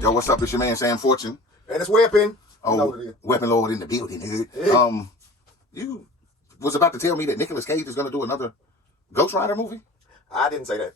Yo, what's up? It's your man Sam Fortune. And it's Weapon. Oh, WeaponLord in the building, dude. Yeah. You was about to tell me that Nicolas Cage is going to do another Ghost Rider movie? I didn't say that.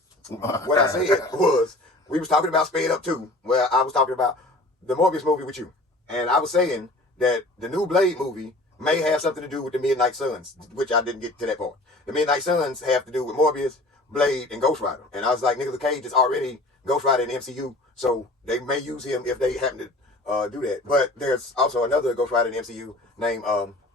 What I said was, we was talking about Sped Up 2, where I was talking about the Morbius movie with you. And I was saying that the new Blade movie may have something to do with the Midnight Suns, which I didn't get to that part. The Midnight Suns have to do with Morbius, Blade, and Ghost Rider. And I was like, Nicolas Cage is already Ghost Rider in the MCU, so they may use him if they happen to do that. But there's also another Ghost Rider in the MCU named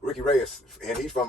Ricky Reyes, and he's from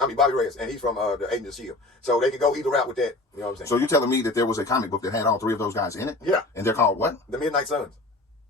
Bobby Reyes, and he's from the Agents of S.H.I.E.L.D. So they could go either route with that. You know what I'm saying? So you're telling me that there was a comic book that had all three of those guys in it? Yeah. And they're called what? The Midnight Suns.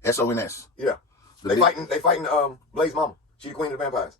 S-O-N-S. Yeah. They fighting Blade's mama. She's the queen of the vampires.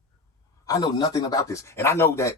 I know nothing about this. And I know that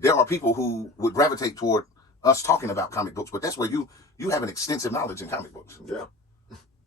there are people who would gravitate toward us talking about comic books, but that's where you have an extensive knowledge in comic books. Yeah.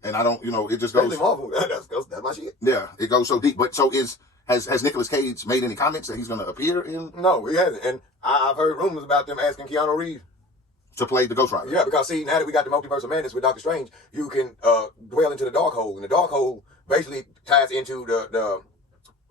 And I don't, it just goes. Marvel. That's my shit. Yeah, it goes so deep. But so has Nicolas Cage made any comments that he's going to appear in? No, he hasn't. And I've heard rumors about them asking Keanu Reeves to play the Ghost Rider. Yeah, because see, now that we got the Multiverse of Madness with Doctor Strange, you can dwell into the dark hole, and the dark hole basically ties into the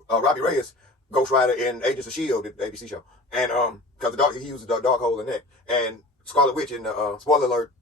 Robbie Reyes Ghost Rider in Agents of S.H.I.E.L.D., the ABC show, and because he uses the dark hole in that, and Scarlet Witch in the spoiler alert,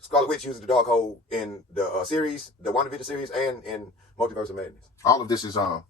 Scarlet Witch uses the dark hole in the series, the WandaVision series, and in Multiverse of Madness. All of this is I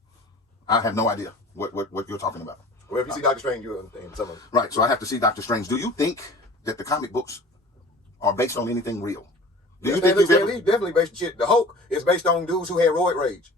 have no idea what you're talking about. Well, if you see Doctor Strange, you'll understand some of it. Right, so I have to see Doctor Strange. Do you think that the comic books are based on anything real? Do you think definitely based on shit? The Hulk is based on dudes who had roid rage.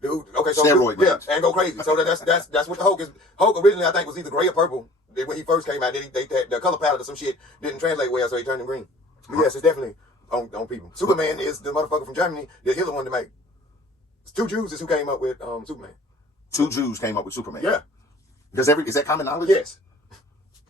Dude, okay, so steroid rage. Yeah, and go crazy. So that's what the Hulk is. Hulk originally, I think, was either gray or purple when he first came out. Then the color palette or some shit didn't translate well, so he turned him green. But yes, it's definitely on people. Superman is the motherfucker from Germany that Hitler wanted to make. It's two Jews is who came up with Superman. Two Jews came up with Superman. Yeah. Is that common knowledge? Yes.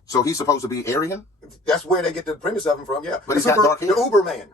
So he's supposed to be Aryan? That's where they get the premise of him from, yeah. But he's got dark hair. The Uberman.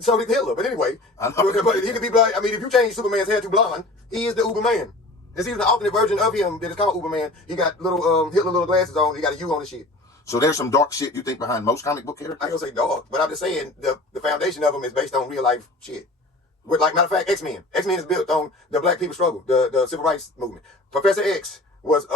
So did Hitler. But anyway, but he could be blind. I mean, if you change Superman's hair to blonde, he is the Uberman. There's even an alternate version of him that is called Uberman. He got little Hitler little glasses on. He got a U on his shit. So there's some dark shit you think behind most comic book characters? I ain't gonna say dark, but I'm just saying the foundation of them is based on real life shit. With, like, matter of fact, X-Men. X-Men is built on the black people struggle, the civil rights movement. Professor X was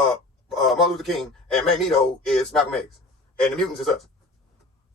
Martin Luther King, and Magneto is Malcolm X. And the mutants is us.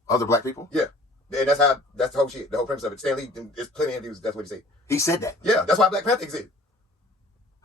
Other black people? Yeah. And that's the whole shit, the whole premise of it. Stan Lee, there's plenty of interviews, that's what he said. He said that? Yeah, that's why Black Panther existed.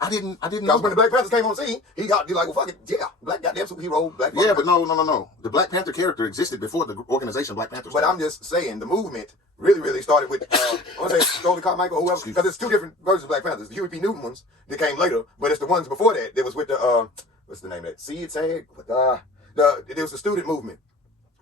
I didn't know. Because when the Black Panthers came on the scene, he like, well, fuck it, yeah, black goddamn superhero, black. Yeah, but no. The Black Panther character existed before the organization Black Panther started. But I'm just saying, the movement really started with, I want to say, Stoley Carmichael or whoever, because there's two different versions of Black Panthers. The Huey P. Newton ones that came later, but it's the ones before that was with the, what's the name of that? Seed Tag? It was the student movement.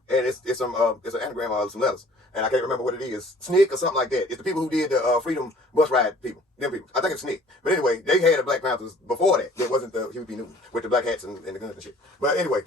And it's an anagram of some letters. And I can't remember what it is. SNCC or something like that. It's the people who did the Freedom Bus Ride people. Them people. I think it's SNCC. But anyway, they had the Black Panthers before that. It wasn't the Huey P. Newton with the black hats and the guns and shit. But anyway,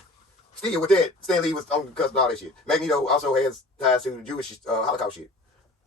still with that, Stan Lee was on the cusp of all that shit. Magneto also has ties to the Jewish Holocaust shit.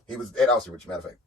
He was at Auschwitz, matter of fact.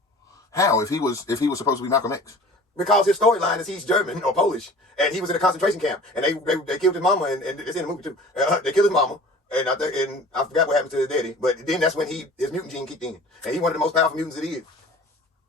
How? If he was supposed to be Malcolm X? Because his storyline is he's German or Polish, and he was in a concentration camp, and they killed his mama, and it's in the movie too. They killed his mama. And I forgot what happened to his daddy, but then that's when his mutant gene kicked in, and he one of the most powerful mutants that he is.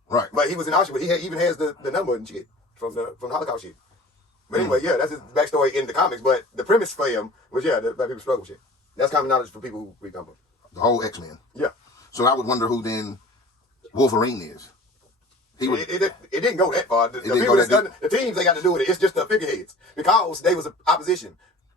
Right. But he was in Auschwitz. He even has the number and shit from the Holocaust shit. But anyway, yeah, that's his backstory in the comics. But the premise for him was the black people struggle shit. That's common knowledge for people who read comic books. The whole X-Men. Yeah. So I would wonder who then Wolverine is. It didn't go that far. The teams they got to do with it's just the figureheads because they was opposition.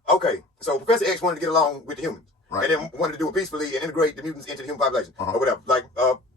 Okay, so Professor X wanted to get along with the humans, right, and then wanted to do it peacefully and integrate the mutants into the human population, or whatever, like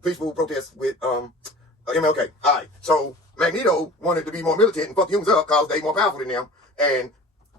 peaceful protests with MLK. All right, so Magneto wanted to be more militant and fuck the humans up because they more powerful than them, and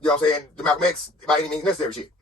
you know what I'm saying, the Malcolm X by any means necessary shit.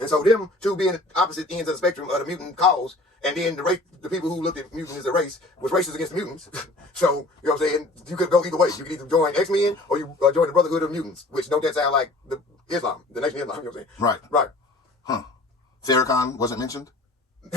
And so them two being opposite ends of the spectrum of the mutant cause, and then the people who looked at mutants as a race was racist against the mutants. So, you know what I'm saying, you could go either way. You could either join X-Men or you join the Brotherhood of Mutants, which don't that sound like the Islam, the Nation of Islam, you know what I'm saying? Right. Huh. Farrakhan wasn't mentioned?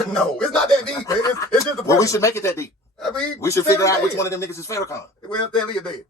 No, it's not that deep, man. It's just the Well, we should make it that deep. I mean, we should figure out which one of them niggas is Farrakhan. Well, Stan Lee is dead.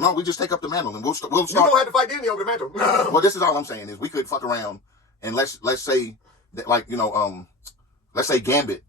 No, we just take up the mantle and we'll start. You don't have to fight Disney over the mantle. Well, this is all I'm saying is we could fuck around and let's say that, like, let's say Gambit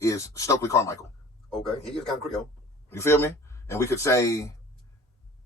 is Stokely Carmichael. Okay, he is kind of Creole. You feel me? And we could say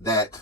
that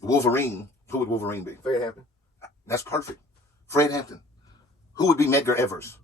Wolverine. Who would Wolverine be? Fred Hampton. That's perfect. Fred Hampton. Who would be Medgar Evers?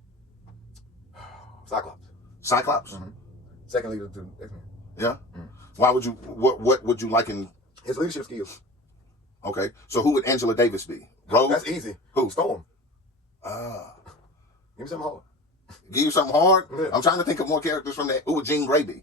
Cyclops. Cyclops. Mm-hmm. Second leader to X-Men. Yeah. Mm-hmm. Why would you? What would you like in his leadership skills? Okay, so who would Angela Davis be? Rogue? That's easy. Who? Storm. Give me something hard. Give you something hard? Yeah. I'm trying to think of more characters from that. Who would Jean Grey be?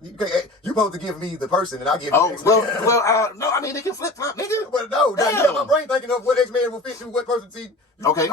You supposed to give me the person, and I give you. Oh no. I mean they can flip flop, nigga. But no, my brain thinking of what X-Men will fit to what person. See. Okay.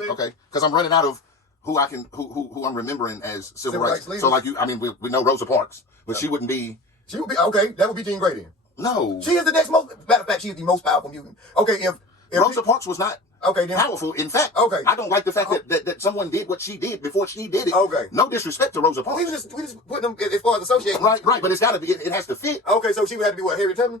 Because I'm running out of who I can, who I'm remembering as civil rights. So like you, I mean we know Rosa Parks, but she wouldn't be. She would be okay. That would be Jean Grey then. No, she is the next most. Matter of fact, she is the most powerful mutant. Okay, if Rosa Parks was not. Okay, then. Powerful. In fact, I don't like the fact that someone did what she did before she did it. Okay. No disrespect to Rosa Parks. We just putting them as far as associating. Right. But it's got to be. It has to fit. Okay, so she would have to be what? Harriet Tubman?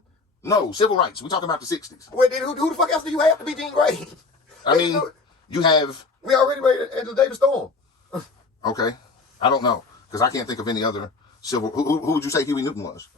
No, civil rights. We're talking about the 60s. Well, then who the fuck else do you have to be Jean Grey? I mean, you have. We already made Angela Davis Storm. Okay, I don't know because I can't think of any other civil. Who would you say Huey Newton was?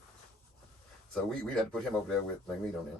So we'd have to put him over there with Magneto now.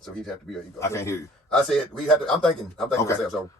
So he'd have to be a. I can't hear you. I said we had to. I'm thinking okay. Myself. So,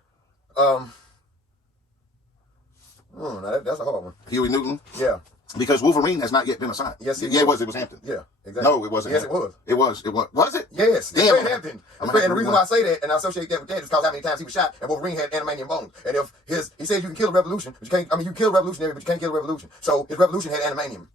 that's a hard one. Huey Newton. Yeah. Because Wolverine has not yet been assigned. Yes, it was. It was Hampton. Yeah, exactly. No, it wasn't. Yes, Hampton. it was. It was. Was it? Yes. Damn. Fred Hampton. And the reason why I say that and I associate that with that is because how many times he was shot and Wolverine had adamantium bones. And if he said you can kill a revolution, but you can't. I mean, you kill a revolutionary, but you can't kill a revolution. So his revolution had adamantium.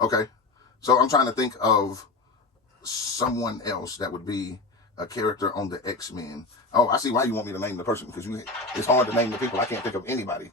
Okay. So I'm trying to think of someone else that would be a character on the X-Men. Oh, I see why you want me to name the person because it's hard to name the people. I can't think of anybody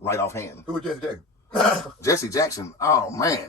right offhand. Who would Jesse Jackson? Jesse Jackson. Oh man,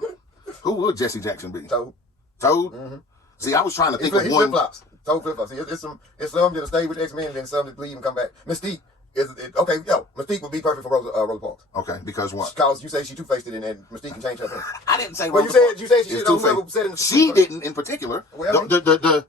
who would Jesse Jackson be? Toad. Mm-hmm. See, I was trying to think of one. Flip flops. Toad flip flops. It's some that'll stay with X-Men and then some that leave and come back. Mystique okay. Mystique would be perfect for Rosa Parks. Okay, because what? Because you say she two-faced it and Mystique can change her thing. I didn't say. Well, you said she should whoever said it. She didn't in particular. Well, the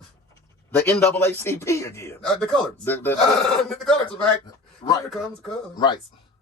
NAACP again. The colors. The colors are back. Right. Here comes the colors.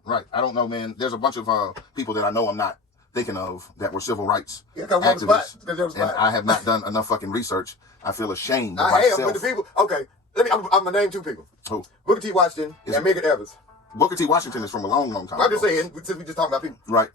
Right. I don't know, man. There's a bunch of people that I know I'm not thinking of that were civil rights activists. And I have not done enough fucking research. I feel ashamed of myself. I have, but the people, okay, I'm going to name two people. Who? Booker T. Washington and Medgar Evers. Booker T. Washington is from a long, long time ago. I'm just saying, since we just talking about people. Right.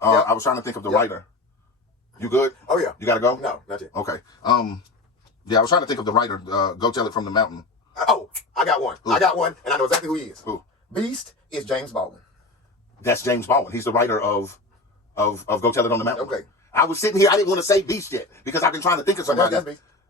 I was trying to think of the writer. You good? Oh, yeah. You got to go? No, not yet. Okay. Yeah, I was trying to think of the writer. Go Tell It From the Mountain. I got one. Who? I got one, and I know exactly who he is. Who? Beast is James Baldwin. That's James Baldwin. He's the writer of Go Tell It on the Mountain. Okay. I was sitting here. I didn't want to say Beast yet because I've been trying to think of somebody.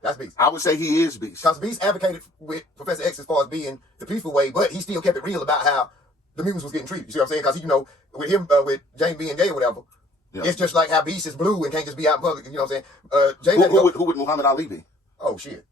That's Beast. I would say he is Beast. Because Beast advocated with Professor X as far as being the peaceful way, but he still kept it real about how the mutants was getting treated. You see what I'm saying? Because, with him, with James being gay or whatever, it's just like how Beast is blue and can't just be out in public. You know what I'm saying? Who would Muhammad Ali be? Oh, shit.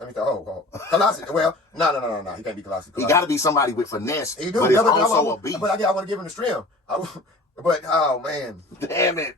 Let me thought, Colossus. Well, no. He can't be Colossus. He got to be somebody with finesse, he do. but he's also a beast. But I want to give him the strength. But, oh, man. Damn it.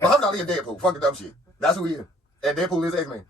Muhammad Ali is Deadpool. Fucking dumb shit. That's who he is. And Deadpool is X-Men.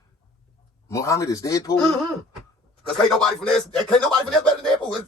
Muhammad is Deadpool? Mm-hmm. Because can't nobody finesse better than Deadpool.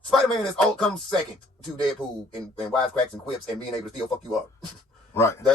Spider-Man comes second to Deadpool in wisecracks and quips and being able to still fuck you up. Right. And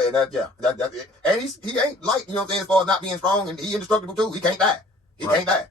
he ain't light, you know what I'm saying, as far as not being strong, and he indestructible too. He can't die. He can't die.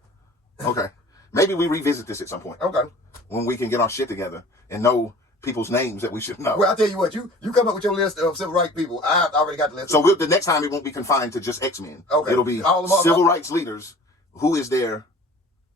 Okay. Maybe we revisit this at some point. Okay. When we can get our shit together and know people's names that we should know. Well, I'll tell you what, you come up with your list of civil rights people. I already got the list. So the next time it won't be confined to just X-Men. Okay. It'll be civil rights leaders. Who is their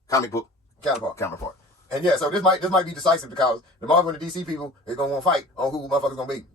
comic book counterpart? And yeah, so this might be decisive because the Marvel and the DC people is gonna want to fight on who motherfuckers gonna be.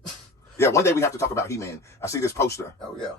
Yeah, one day we have to talk about He-Man. I see this poster. Oh yeah.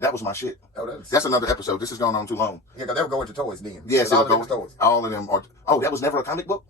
That was my shit. Oh, that's another episode. This is going on too long. Yeah, because they were going to toys then. Yes, all of them are. Oh, that was never a comic book?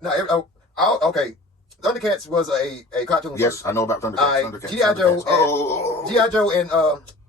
No. Okay. Thundercats was a cartoon. Yes, first. I know about Thundercats. G.I. Joe and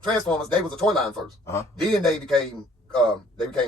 Transformers, they was a toy line first. Uh-huh. Then they became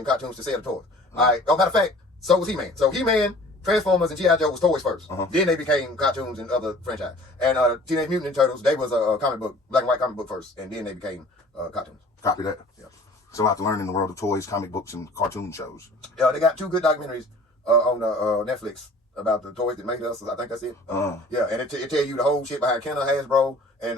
cartoons to sell the toys. All right. Oh, matter of fact, so was He-Man. So He-Man, Transformers, and G.I. Joe was toys first. Uh-huh. Then they became cartoons and other franchise. And Teenage Mutant Ninja Turtles, they was a comic book, black and white comic book first, and then they became cartoons. Copy that. Yeah. It's a lot to learn in the world of toys, comic books, and cartoon shows. Yeah, they got two good documentaries on Netflix. about the toys that made us. I think that's it. Yeah, and it tell you the whole shit behind Kenner, Hasbro, and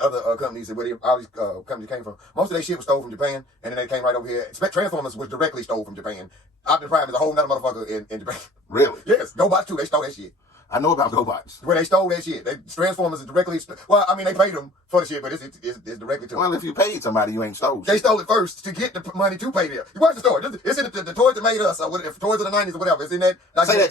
other companies and where all these companies came from. Most of their shit was stolen from Japan, and then they came right over here. Transformers was directly stole from Japan. Optimus Prime is a whole nother motherfucker in Japan. Really? Yes. GoBots too. They stole that shit. I know about GoBots. Where they stole that shit. Transformers is directly... Well, I mean, they paid them for the shit, but it's directly to them. Well, if you paid somebody, you ain't stole. They stole it first to get the money to pay them. You watch the story. It's in the toys that made us, or whatever, toys of the 90s or whatever. It's in that... Like,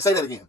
say that again.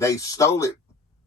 They stole it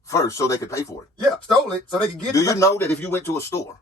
first so they could pay for it. Yeah, stole it so they could get it. Do you know that if you went to a store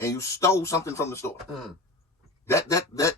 and you stole something from the store, that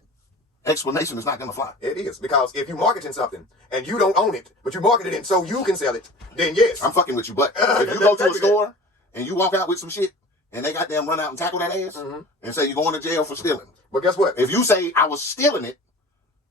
explanation is not going to fly? It is, because if you marketing something and you don't own it, but you market it so you can sell it, then yes. I'm fucking with you, but if you go to a store and you walk out with some shit and they goddamn run out and tackle that ass and say you're going to jail for stealing. But guess what? If you say I was stealing it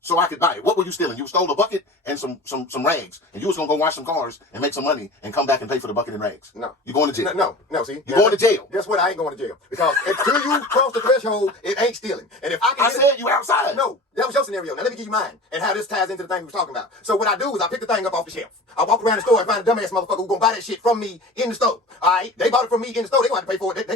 so I could buy it, what were you stealing? You stole a bucket and some rags, and you was going to go wash some cars and make some money and come back and pay for the bucket and rags. No. You're going to jail. No, see? You're going to jail. Guess what? I ain't going to jail. Because until you cross the threshold, it ain't stealing. And if I said you outside. No, that was your scenario. Now let me give you mine and how this ties into the thing we was talking about. So what I do is I pick the thing up off the shelf. I walk around the store and find a dumbass motherfucker who's going to buy that shit from me in the store. All right? They bought it from me in the store. They going to have to pay for it. They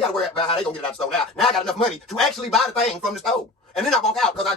got to worry about how they going to get it out the store. Now I got enough money to actually buy the thing from the store. And then I walk out because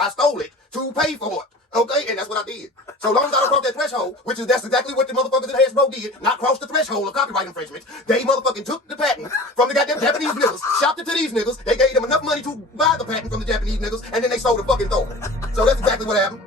I stole it to pay for it. Okay, and that's what I did. So long as I don't cross that threshold, that's exactly what the motherfuckers in Hasbro did, not cross the threshold of copyright infringement. They motherfucking took the patent from the goddamn Japanese niggas, shopped it to these niggas, they gave them enough money to buy the patent from the Japanese niggas, and then they sold the fucking toy. So that's exactly what happened.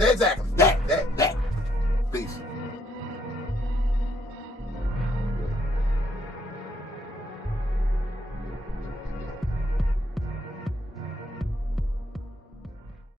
Exactly.